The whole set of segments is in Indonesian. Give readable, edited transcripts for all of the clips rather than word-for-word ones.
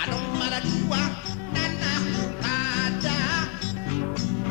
Anong maladua na nakutada?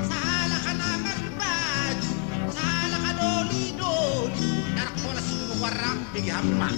Salah ka na magbaju, salah ka doli-doli. Anak ko na sumuwarang bigihama.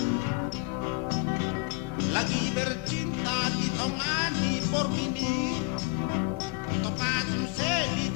Lagi bercinta di tongani pormini. Topat selit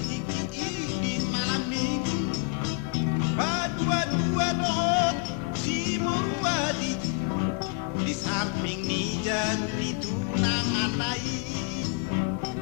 di malam minggu. Badua-dua dohot si Murwadi. Di samping nijan itu nanganai,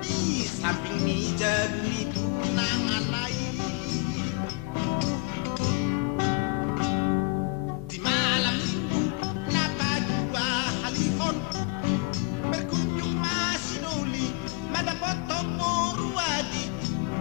di samping nijan itu nanganai. Di malam minggu napa dua halihon berkunjung masih doli madapat tomo ruadi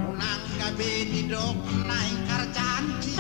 unang gabe di dok naik karjanji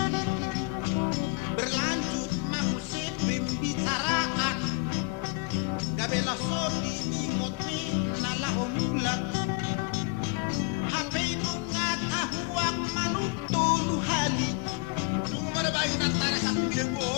berlanjut mengusip pembicaraan. Gabela sodi imot ni nalahomulat Hapay nung ngatahuang manutulu hali. Nung marabayo ng tara sa pinggan mo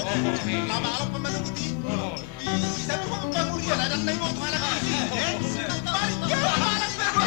lama-alam pa manuguti isa mo ang panguriyan adang na imo tuhala ka kasi balik ka malas na ko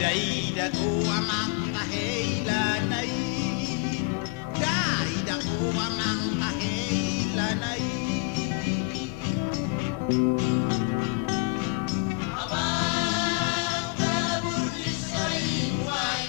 Daida ko amang kaheilanay Daida ko amang kaheilanay Abang kabur di saiway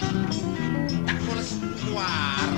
Tak ko las keluar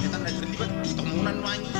Kita na terlibat temunan wangi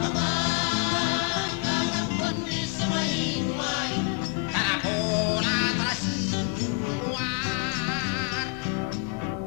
Abang kabur di saiway Karena pola terasi keluar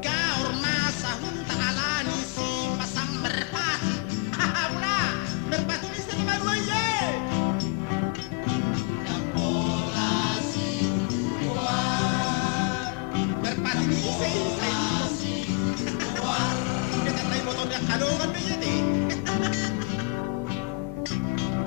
Gaur masa hunta alani si pasang berpati Haha mula berpati bisa lima dua ye Dan pola si keluar Berpati bisa keluar Kita tayo motor yang kadongan niya deh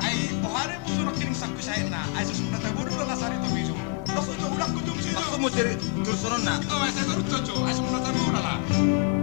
Ay, tohare mo sunak kining sakku sa na. Ay susunod na guru na sari to bisu. Lasu to ulang ko jum sino. Aku mau cari tursunan nak. Oh, ay sa guru to. Ay susunod na guru la.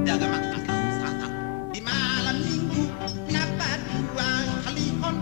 Jaga makan santap di malam minggu dapat dua halihon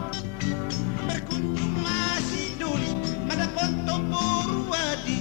berkunjung masih doli madapat topo ruadi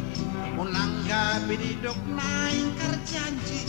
unang gabi di dok naik karjanji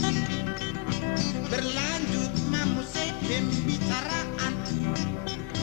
berlanjut mamusik pembicaraan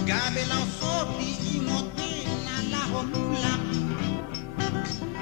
gabe langsung diimote nalahon ulang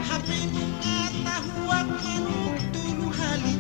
hape nunga tahuak manutulu hali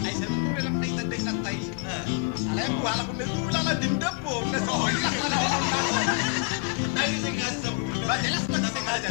Ay sa mo lang tay tanday na tay. Alay mo wala ko na ulang na dinda po. Na so ulang na lang. Ay sing asa. Ba jelas na kasi ngaja.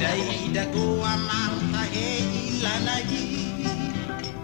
Daida ko amang kaheilanay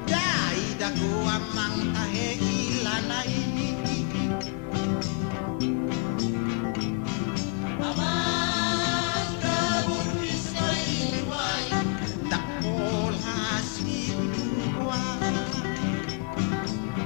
Daida ko amang kaheilanay Abang kabur di saiway Tak pola si keluar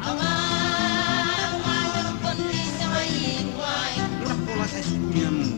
Abang kabur di saiway Udah pola saya sukunyamu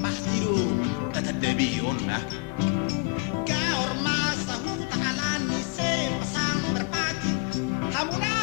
Pasti dong Kata Debion lah Gaur masa huta alani se pasang berpati Kamu na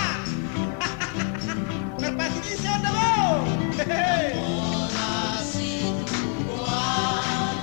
Berpati di sana lo Pola si keluar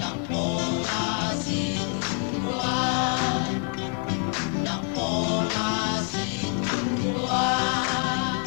Dan pola si keluar Dan pola si keluar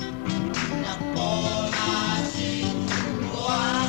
Dan pola si keluar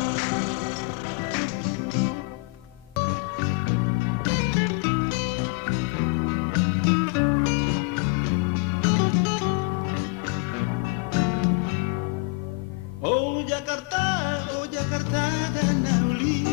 Oh Jakarta dan Nauli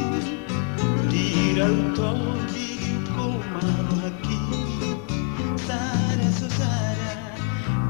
Di rauto di Komarohaki Sada sosada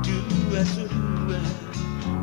Dua sudua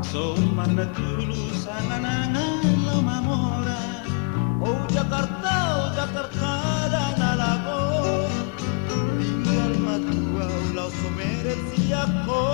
Somana tulu sanganangan lo mamora Oh Jakarta dan Alago Tinggal matua ulau someret siako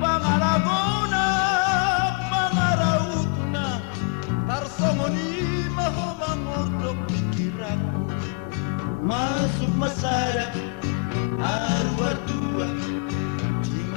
Pangaragona Pangarautna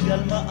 jalma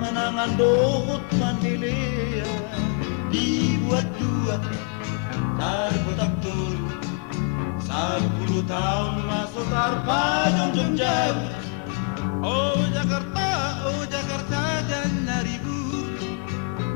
manangan dohot Manilea dibuat dua tarbotak tulu 10 tahun masuk tarpajong jauh. Oh Jakarta dan naribu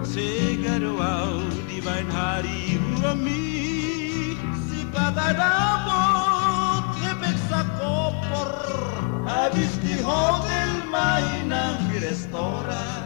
segaruau di main hari urami si patadabot hepeksa kopor habis di hotel mainan di restoran.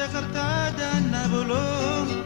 Jakarta dan Nabulong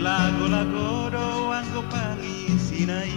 lago-lago doang ko pangisinay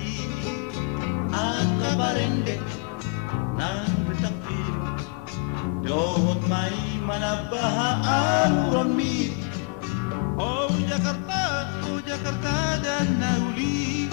at kabarende ng bitang pilo dohot may manabahaan uramit. Oh Jakarta dan nauli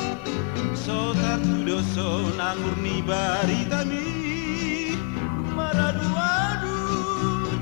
so tartudoso nangurni baritami maradu-adu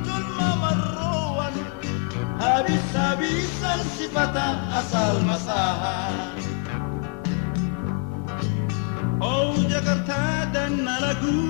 jol mamarroan habis-habisan si patah asal masahan. Oh Jakarta dan Nalagu,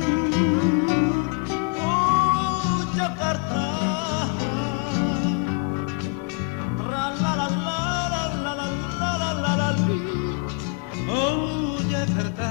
oh Jakarta, tralalalalalalalalalali. Oh Jakarta,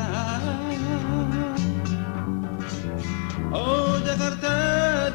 oh Jakarta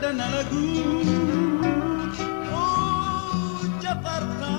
dan Nalagu. Jakarta,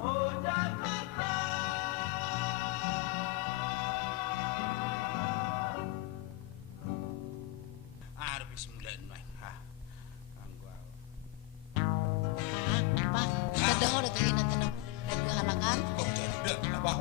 oh Jakarta. Arbis mulai main. Angguau. Pak, kadang udah tuh ingat tenang halakan. Oh, jadi dah, apa?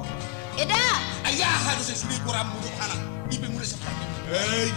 Eda, Ayah harus sesuai kurang mulut halak. Ibu mulai seperti.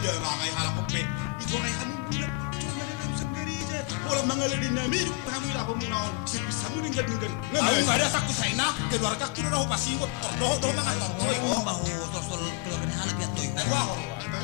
Dah ramai halak kopi. Ibu ramai kamu bulat. Cuma dalam sendiri aja. Orang mengalir di nami, kamu dah pemunawan. Sebisa mu ninggal. Aku nggak ada sakit saya nak. Keluarga aku dah pasti kok. Doh mengator. Oh, Bahu tol keluarga halak ya toy. wah.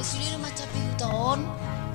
sudah macam piuton.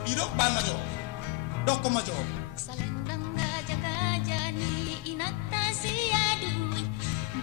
Hidup ban majo. Dok ko majo. Salendang gajah-gajah ni inata siadui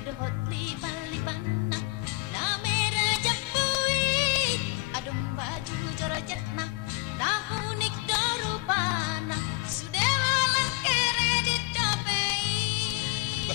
dohot lipan-lipanna na merah jambui adum baju jorojatna dahunik dorupana sudah walang kredit dapei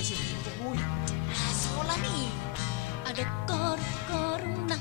Asyik itu boy. Sola nih, ada koruna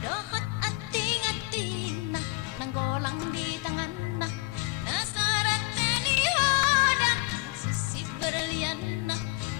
dohot ating-atina nanggolang di tanganna nasarat ni hoda sisip berliana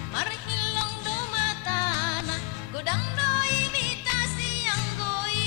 marhilong do matana godang do imitasi yang goi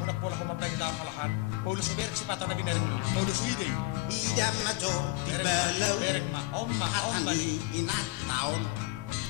Una pola ko mapay dalam halakan. Paulo subir si patah na binarin. Paulo suide. Idam na jo tibalaw. Berek ma omma Atani inat taon.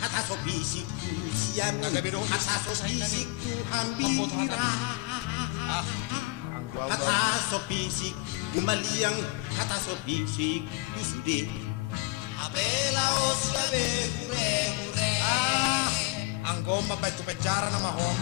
Hataso bisiku siyan. Nagabiro. Hataso bisiku hambira. Ah. Ang guaw. Hataso bisik gumaliang. Hataso bisik dusude. Abelaos labe hure. Ah. Ang gomba pa ito penjara na mahom.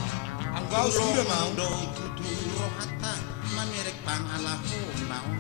Ang guaw sudah mau. Dong tuturo hata mamerek pangalahu naon.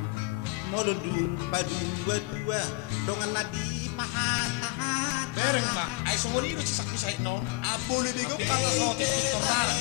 Molodun padua-dua dongan nadi pahatahan. Berek ma. Ay sungulino si sakmi sa itno. Abole digo pata sa otis tortara.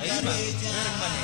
Ay ma. Berek ma ni.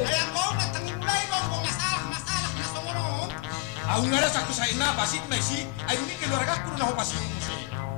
Ayang ko matangulay mo masalah na songonon. Aku nggak ada sakit saya na pasti na si. Ay ini keluarga aku na ho pasti.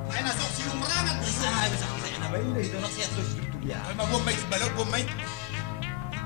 Ay nasok sinumerangan bisa. Ay bisa saya na bayi dito nak siya to dia. Ay mabomay balot bomay.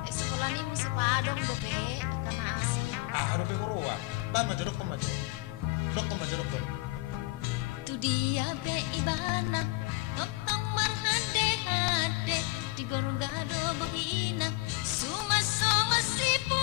Sekolah nih musi padong dope karena asing. Ah ano be korowa. Ba majorok ko majo. Dok ko majorok ko. tu dia be ibana totong marhande hade di gorgado bohina suma songa sipu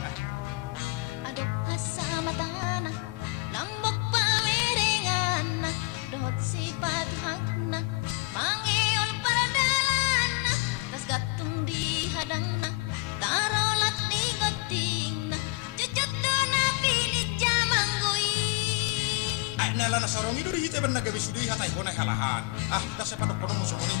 nela na sarong ido hite ben nagabi sudi hatay ko na halahan. Ah, dasya pa doktor mo sumuni.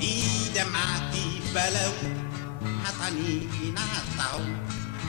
Ida mati balau hatani inataw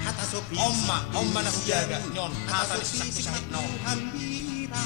hata sopi Omma na hujaga nyon hata ni sakit no. hambira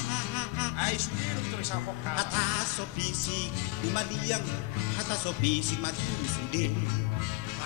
Ay sudi doktor sa poka. hata sopi si umaliang hata sopi si matu sude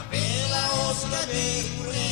apela os gabe ure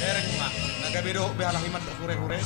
Ereng ma, nagabi do be halahiman do hure-hure.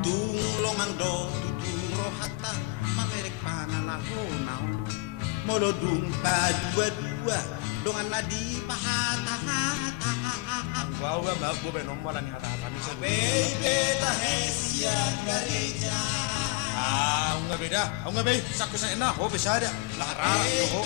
tulongang do tuturo hata mamerek panalahonau molo dumpa dua-dua dongan nadi pahata-hata Wow, ba bu be nomala ni hata-hata ni sa. beta hesia gereja Ah, nga beda. Ang nga be, sakto sa ina, ho bisa ada. Lara, ho.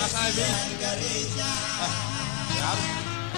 Nasa be. gereja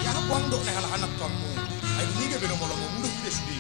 Ya kuang dok na halahan at kamu. Ay ni ga be nomala mo mundo des di.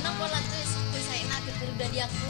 Unang pola tuh saya nak pribadi aku.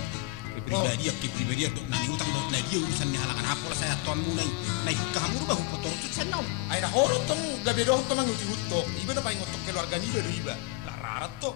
pribadi ak nani utang dot na dia urusan ni halangan hapola saya tuan mulai naik kamu rubah foto tut senau Ay na horo tong ga be do tong manguti hutok. Iba na pa ngotok keluarga ni be do iba. Lara to.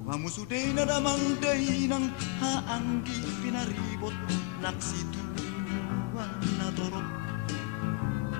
Tuhamu suday na damang dainang haanggi pinaribot naksituan na torok.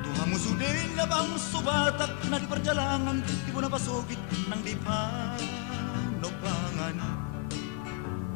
Tuhamu suday na bang subatak na di perjalanan di mo napasugit ng di panopangan.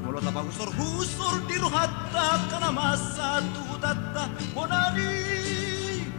Mula tapang husor-husor di ruhata ka na masatutata mo na di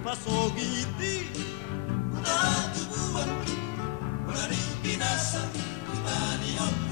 pasugiti. Kunatubuan mo na di pinasa kumani ang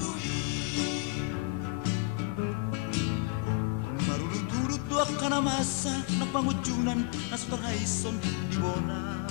marulutulot doak ka na masa nagpangudyunan na sa tarhaison di mo na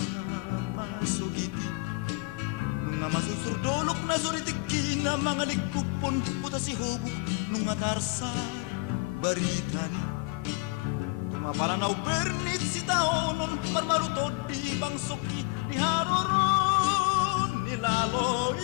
masugiti. Nung nga masusurdolok na suritikin na mga ligkupon puta si hubok nung atarsa baritani. Tumapala na ubernit si taonon marmarutod di bangsoki di haroron nilaloy.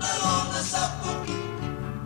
Lalo na sapon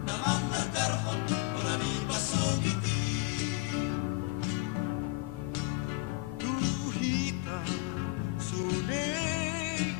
na mga karhon wala ni pasugiti. Tuhita suday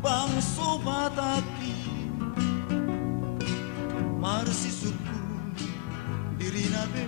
bang sobataki marsisukun diri na be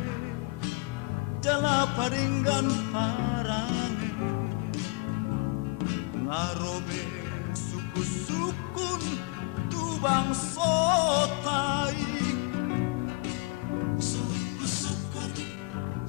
jala paringgan parange ngarobe suku-sukun tubang sotay suku-sukun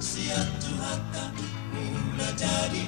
siat tuhata mula jadi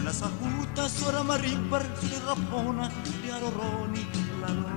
na sa huta suara maribar sulir rapona di aroroni lalo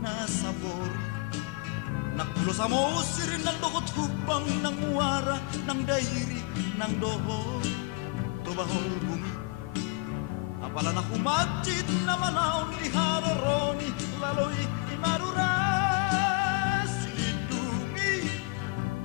na sabori nakpulo sa mosir ng dokot hupang ng muara ng dairi ng doho tubahol bumi apala na humajit na manaon di haroroni laloy imarura silidumi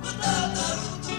matataruto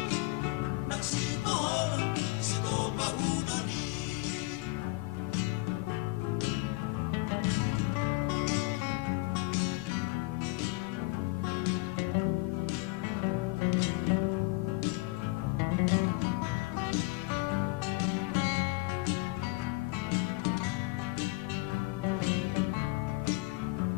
ng sibohon siko paunoni.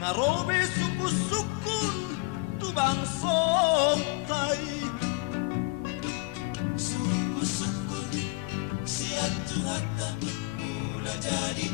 Ngarobe suku-sukun tubang sotay suku-sukun siat tuhata mula jadi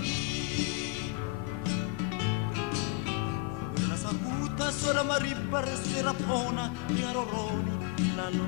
nasa huta suara maribar sirapona di aroroni lalo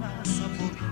nasa bori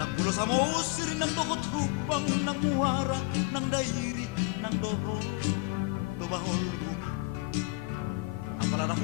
nagpulo sa mausir ng dokot hupang ng muara ng dairi ng doho tubahol bumi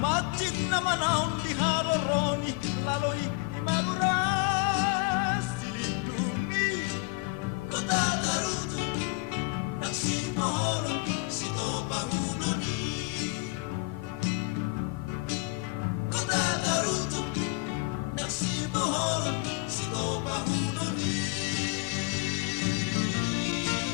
macit na manaon di haroroni laloi imarura